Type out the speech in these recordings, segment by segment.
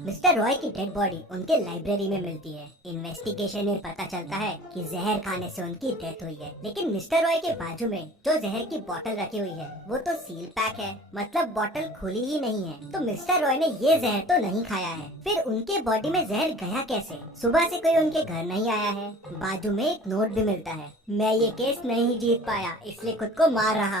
Mister Roy की dead body उनके library में मिलती है। इन्वेस्टिगेशन में पता चलता है कि जहर खाने से उनकी डेथ हुई है, लेकिन मिस्टर रॉय के बाजू में जो जहर की बोतल रखी हुई है वो तो सील पैक है, मतलब बोतल खुली ही नहीं है। तो मिस्टर रॉय ने ये जहर तो नहीं खाया है। फिर उनके बॉडी में जहर गया कैसे? सुबह से कोई उनके घर नहीं आया है। बाजू में एक नोट भी मिलता है, मैं ये केस नहीं जीत पाया इसलिए खुद को मार रहा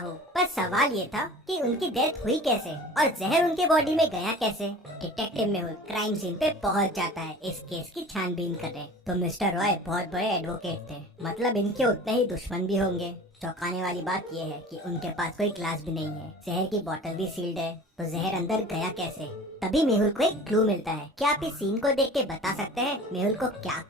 हूँ। पर सवाल ये था कि उनकी डेथ हुई कैसे और जहर उनके बॉडी में गया कैसे? डिटेक्टिव मेहुल क्राइम सीन पे पहुंच जाता है इस केस की छानबीन करने। तो मिस्टर रॉय बहुत बड़े एडवोकेट थे, मतलब इनके उतने ही दुश्मन भी होंगे। चौंकाने वाली बात यह है कि उनके पास कोई ग्लास भी नहीं है, जहर की बोतल भी सील्ड है। तो जहर अंदर गया कैसे? तभी मेहुल को एक क्लू मिलता है। क्या आप इस सीन को देख के बता सकते हैं मेहुल को क्या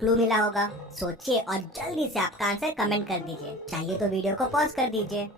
क्लू मिला होगा? सोचिए और जल्दी से आपका आंसर कमेंट कर दीजिए। चाहिए तो वीडियो को पॉज कर दीजिए।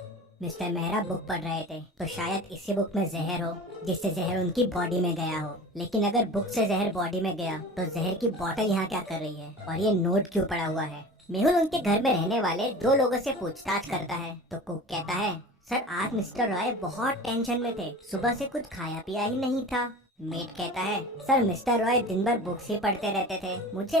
मिस्टर मेहरा बुक पढ़ रहे थे, तो शायद इसी बुक में जहर हो जिससे जहर उनकी बॉडी में गया हो। लेकिन अगर बुक से जहर बॉडी में गया तो जहर की बोतल यहाँ क्या कर रही है और ये नोट क्यों पड़ा हुआ है? मेहुल उनके घर में रहने वाले 2 लोगों से पूछताछ करता है तो कुक कहता है, सर आज मिस्टर रॉय बहुत टेंशन में थे, सुबह से कुछ खाया पिया ही नहीं था। मेट कहता है, सर मिस्टर रॉय दिन भर बुक्स ही पढ़ते रहते थे, मुझे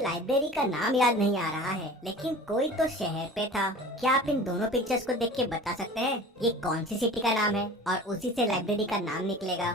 लाइब्रेरी का नाम याद नहीं आ रहा है, लेकिन कोई तो शहर पे था। क्या आप इन दोनों पिक्चर्स को देख के बता सकते हैं ये कौन सी सिटी का नाम है? और उसी से लाइब्रेरी का नाम निकलेगा।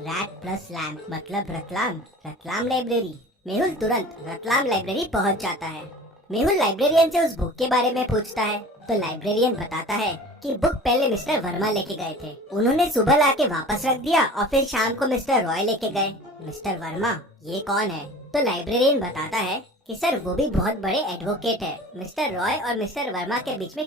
रैट प्लस लैम्प मतलब रतलाम। रतलाम लाइब्रेरी। मेहुल तुरंत रतलाम लाइब्रेरी पहुंच जाता है। मेहुल लाइब्रेरियन से उस बुक के बारे में पूछता है तो लाइब्रेरियन बताता है कि बुक पहले मिस्टर वर्मा लेके गए थे, उन्होंने सुबह लाके वापस रख दिया और फिर शाम को मिस्टर रॉय लेके गए। मिस्टर वर्मा ये कौन है? तो लाइब्रेरियन बताता है कि सर वो भी बहुत बड़े एडवोकेट है। मिस्टर रॉय और मिस्टर वर्मा के बीच में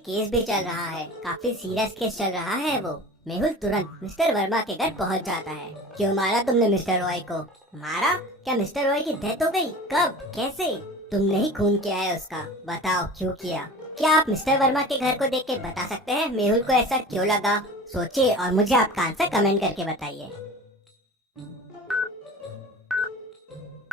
केस भी चल रहा है, काफी सीरियस केस चल रहा है वो। मेहुल तुरंत मिस्टर वर्मा के घर पहुंच जाता है। क्यों मारा तुमने मिस्टर रॉय को? मारा? क्या मिस्टर रॉय की डेथ हो गई? कब? कैसे? तुमने ही खून किया है उसका, बताओ क्यों किया? क्या आप मिस्टर वर्मा के घर को देख के बता सकते हैं मेहुल को ऐसा क्यों लगा? सोचिए और मुझे आपका आंसर कमेंट करके बताइए।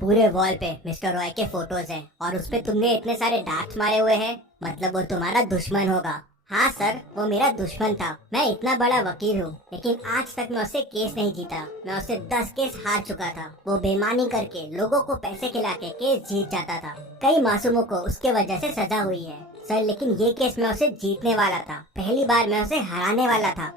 पूरे वॉल पे मिस्टर रॉय के फोटोज हैं और उस पे तुमने इतने सारे डार्ट्स मारे हुए हैं, मतलब वो तुम्हारा दुश्मन होगा। हाँ सर, वो मेरा दुश्मन था। मैं इतना बड़ा वकील हूँ, लेकिन आज तक मैं उससे केस नहीं जीता। मैं उससे 10 केस हार चुका था। वो बेईमानी करके लोगों को पैसे खिला के केस जीत जाता था। कई मासूमों को उसके वजह से सजा हुई है सर, लेकिन ये केस मैं उसे जीतने वाला था। पहली बार मैं उसे हराने वाला था।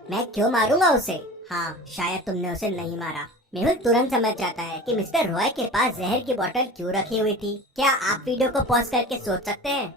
मैं क्यों मारूंगा उसे? हाँ, शायद तुमने उसे नहीं मारा। मेहुल तुरंत समझ जाता है कि मिस्टर रॉय के पास जहर की बोतल क्यों रखी हुई थी। क्या आप वीडियो को पॉज करके सोच सकते हैं?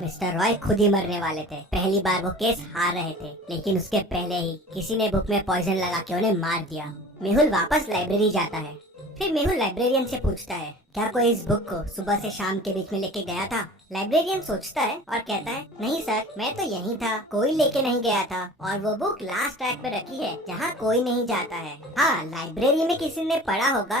मिस्टर रॉय खुद ही मरने वाले थे। पहली बार वो केस हार रहे थे, लेकिन उसके पहले ही किसी ने बुक में पॉइजन लगा के उन्हें मार दिया। मेहुल वापस लाइब्रेरी जाता है। फिर मेहुल लाइब्रेरियन से पूछता है, क्या कोई इस बुक को सुबह से शाम के बीच में लेके गया था? लाइब्रेरियन सोचता है और कहता है, नहीं सर, मैं तो यहीं था, कोई लेके नहीं गया था। और वो बुक लास्ट रैक पे रखी है जहाँ कोई नहीं जाता है। हाँ, लाइब्रेरी में किसी ने पढ़ा होगा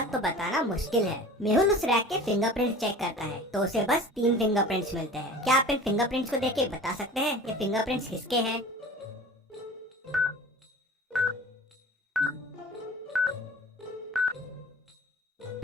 तो बताना मुश्किल है। मेहुल उस रैक के फिंगरप्रिंट चेक करता है तो उसे बस 3 फिंगरप्रिंट्स मिलते हैं। क्या आप इन फिंगरप्रिंट्स को देख के बता सकते हैं ये फिंगरप्रिंट्स किसके हैं?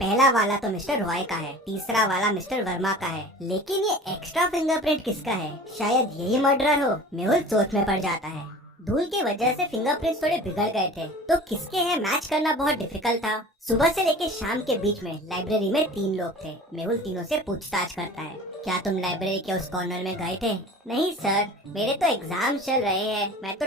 पहला वाला तो मिस्टर रॉय का है, तीसरा वाला मिस्टर वर्मा का है, लेकिन ये एक्स्ट्रा फिंगरप्रिंट किसका है? शायद यही मर्डरर हो। मेहुल सोच में पड़ जाता है। धूल की वजह से फिंगरप्रिंट्स थोड़े बिगड़ गए थे, तो किसके हैं मैच करना बहुत डिफिकल्ट था। सुबह से लेके शाम के बीच में लाइब्रेरी में 3 लोग थे। मेहुल तीनों से पूछताछ करता है, क्या तुम लाइब्रेरी के उस कॉर्नर में गए थे? नहीं सर, मेरे तो एग्जाम चल रहे हैं, मैं तो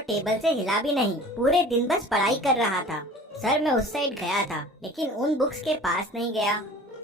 टेबल से हिला भी नहीं, पूरे दिन बस पढ़ाई कर रहा था। सर मैं उस साइड गया था, लेकिन उन बुक्स के पास नहीं गया।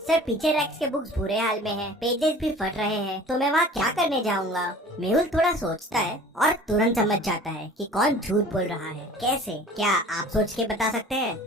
सर पीछे रैक्स के बुक्स बुरे हाल में हैं, पेजेस भी फट रहे हैं, तो मैं वहाँ क्या करने जाऊँगा? मेहुल थोड़ा सोचता है और तुरंत समझ जाता है कि कौन झूठ बोल रहा है। कैसे? क्या आप सोच के बता सकते हैं?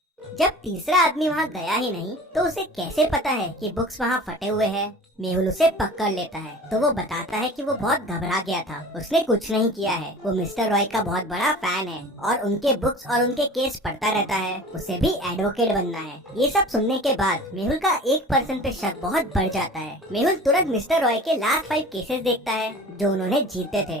जब तीसरा आदमी वहाँ गया ही नहीं तो उसे कैसे पता है कि बुक्स वहाँ फटे हुए हैं? मेहुल उसे पकड़ लेता है तो वो बताता है कि वो बहुत घबरा गया था, उसने कुछ नहीं किया है। वो मिस्टर रॉय का बहुत बड़ा फैन है और उनके बुक्स और उनके केस पढ़ता रहता है, उसे भी एडवोकेट बनना है। ये सब सुनने के बाद मेहुल का 1% पे शक बहुत बढ़ जाता है। मेहुल तुरंत मिस्टर रॉय के लास्ट 5 केसेस देखता है जो उन्होंने जीते थे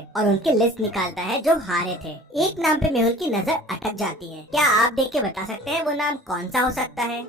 और उनकी लिस्ट निकालता है जो हारे थे। एक नाम पे मेहुल की नजर अटक जाती है। क्या आप देख के बता सकते हैं वो नाम कौन सा हो सकता है?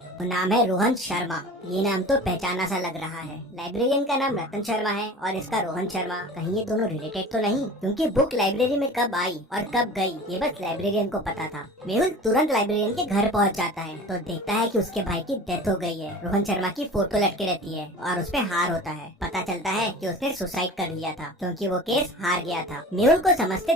वो नाम है रोहन शर्मा। ये नाम तो पहचाना सा लग रहा है। लाइब्रेरियन का नाम रतन शर्मा है और इसका रोहन शर्मा। कहीं ये दोनों रिलेटेड तो नहीं? क्योंकि बुक लाइब्रेरी में कब आई और कब गई ये बस लाइब्रेरियन को पता था। मेहुल तुरंत लाइब्रेरियन के घर पहुंच जाता है तो देखता है कि उसके भाई की डेथ हो गई है। रोहन शर्मा की फोटो लटके रहती है और उसपे हार होता है। पता चलता है कि उसने सुसाइड कर लिया था क्योंकि वो केस हार गया था। मेहुल को समझते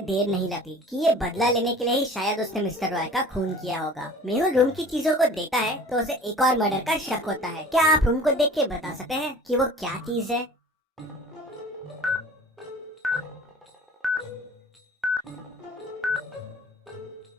देर नहीं लगती कि ये बदला लेने के लिए ही शायद उसने मिस्टर रॉय का खून किया होगा। मेहुल रूम की चीजों को देखता है तो उसे एक और मर्डर का शक होता है। क्या आप रूम को देख के बता सकते हैं कि वो क्या चीज है?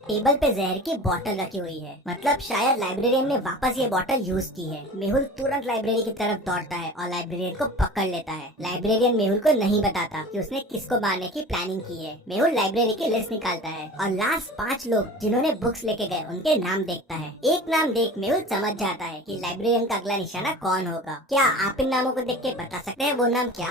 टेबल पे जहर की बोतल रखी हुई है, मतलब शायद लाइब्रेरियन ने वापस ये बोतल यूज की है। मेहुल तुरंत लाइब्रेरी की तरफ दौड़ता है और लाइब्रेरियन को पकड़ लेता है। लाइब्रेरियन मेहुल को नहीं बताता कि उसने किसको मारने की प्लानिंग की है। मेहुल लाइब्रेरी की लिस्ट निकालता है और लास्ट 5 लोग जिन्होंने बुक्स लेके गए उनके नाम देखता है। एक नाम देख मेहुल समझ जाता है कि लाइब्रेरियन का अगला निशाना कौन होगा। क्या आप इन नामों को देख के बता सकते हैं वो नाम क्या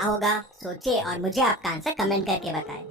होगा? सोचिए और मुझे आपका आंसर कमेंट करके बताएं।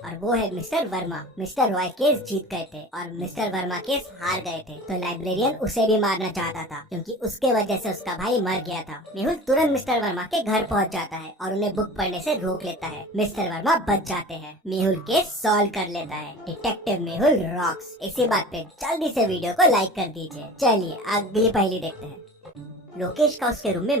और वो है mister Verma. Mister Roy case जीत गए थे और मिस्टर वर्मा केस हार गए थे तो लाइब्रेरियन उसे भी मारना चाहता था क्योंकि उसके वजह से उसका भाई मर गया था। मेहुल तुरंत मिस्टर वर्मा के घर पहुंच जाता है और उन्हें बुक पढ़ने से रोक लेता है। मिस्टर वर्मा बच जाते हैं। मेहुल केस सॉल्व कर लेता है। Detective Mehul rocks. इसी बात पे जल्दी से वीडियो को लाइक कर दीजिए। चलिए अगली पहेली देखते हैं। लोकेश का उसके रूम में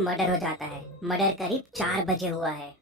मर्डर हो जाता है। मर्डर करीब 4 बजे हुआ है।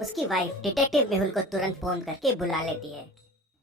उसकी वाइफ डिटेक्टिव मेहुल को तुरंत फोन करके बुला लेती है।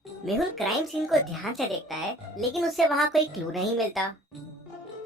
मेहुल क्राइम सीन को ध्यान से देखता है लेकिन उसे वहाँ कोई क्लू नहीं मिलता।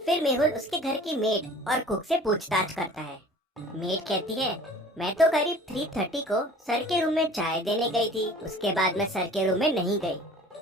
फिर मेहुल उसके घर की मेड और कुक से पूछताछ करता है। मेड कहती है मैं तो करीब 3:30 को सर के रूम में चाय देने गई थी, उसके बाद मैं सर के रूम में नहीं गई।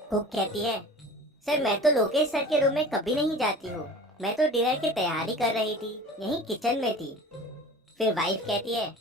कुक कहती है सर मैं तो लोकेश सर के रूम में कभी नहीं जाती हूँ, मैं तो डिनर की तैयारी कर रही थी, यही किचन में थी। फिर वाइफ कहती है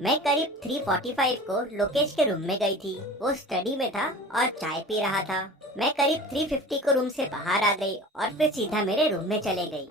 मैं करीब 3:45 को लोकेश के रूम में गई थी, वो स्टडी में था और चाय पी रहा था। मैं करीब 3:50 को रूम से बाहर आ गई और फिर सीधा मेरे रूम में चले गई।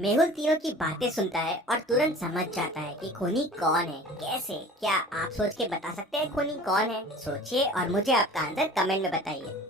मेहुल तीनों की बातें सुनता है और तुरंत समझ जाता है कि खूनी कौन है। कैसे? क्या आप सोच के बता सकते हैं खूनी कौन है? सोचिए और मुझे आपका आंसर कमेंट में बताइए।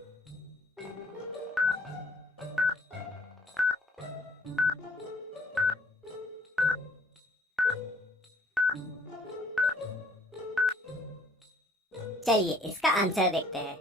चलिए इसका आंसर देखते हैं।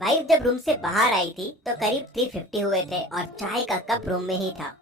वाइफ जब रूम से बाहर आई थी तो करीब 3:50 हुए थे और चाय का कप रूम में ही था।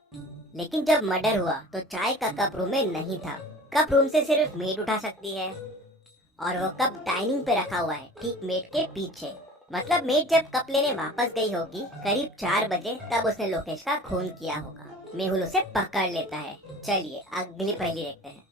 लेकिन जब मर्डर हुआ तो चाय का कप रूम में नहीं था। कप रूम से सिर्फ मेड उठा सकती है और वो कप डाइनिंग पे रखा हुआ है, ठीक मेड के पीछे। मतलब मेड जब कप लेने वापस गई होगी करीब 4 बजे, तब उसने लोकेश का खून किया होगा। मेहुल उसे पकड़ लेता है। चलिए अगली पहेली देखते हैं।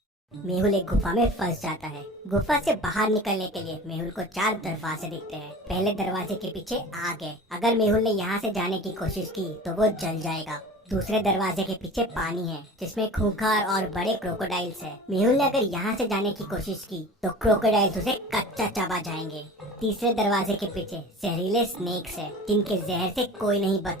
मेहुल एक गुफा में फंस जाता है। गुफा से बाहर निकलने के लिए मेहुल को 4 दरवाजे दिखते हैं। पहले दरवाजे के पीछे आग है, अगर मेहुल ने यहाँ से जाने की कोशिश की तो वो जल जाएगा। दूसरे दरवाजे के पीछे पानी है जिसमें खूंखार और बड़े क्रोकोडाइल्स है। मेहुल ने अगर यहाँ से जाने की कोशिश की तो क्रोकोडाइल्स उसे कच्चा चबा जाएंगे। तीसरे दरवाजे के पीछे जहरीले स्नेक्स है जिनके जहर से कोई नहीं बच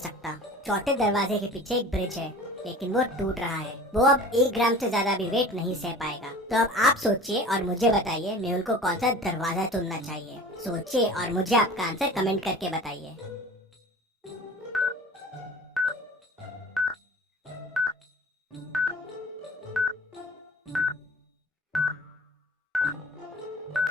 सकता। चौथे दरवाजे के पीछे एक ब्रिज है लेकिन वो टूट रहा है, वो अब 1 ग्राम से ज्यादा भी वेट नहीं सह पाएगा। तो अब आप सोचिए और मुझे बताइए मेहुल को कौन सा दरवाजा चुनना चाहिए। सोचिए और मुझे आपका आंसर कमेंट करके बताइए।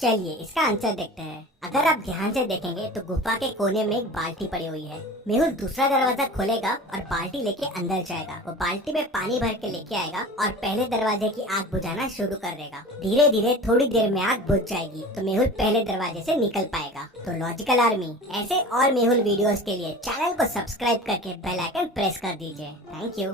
चलिए इसका आंसर देखते हैं। अगर आप ध्यान से देखेंगे तो गुफा के कोने में एक बाल्टी पड़ी हुई है। मेहुल दूसरा दरवाजा खोलेगा और बाल्टी लेके अंदर जाएगा। वो बाल्टी में पानी भर के लेके आएगा और पहले दरवाजे की आग बुझाना शुरू कर देगा। धीरे धीरे थोड़ी देर में आग बुझ जाएगी तो मेहुल पहले दरवाजे से निकल पाएगा। तो लॉजिकल आर्मी ऐसे और मेहुल वीडियोस के लिए चैनल को सब्सक्राइब करके बेल आइकन प्रेस कर दीजिए। Thank you.